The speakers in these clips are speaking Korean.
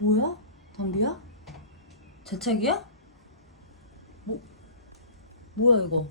뭐야? 담비야? 재채기야? 뭐야 이거?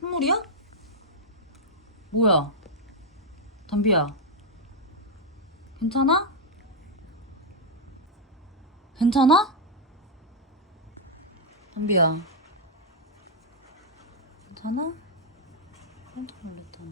콧물이야? 뭐야? 담비야, 괜찮아? 괜찮아? 담비야, 괜찮아? 깜짝 놀랐잖아.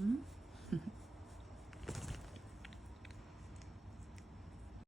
응?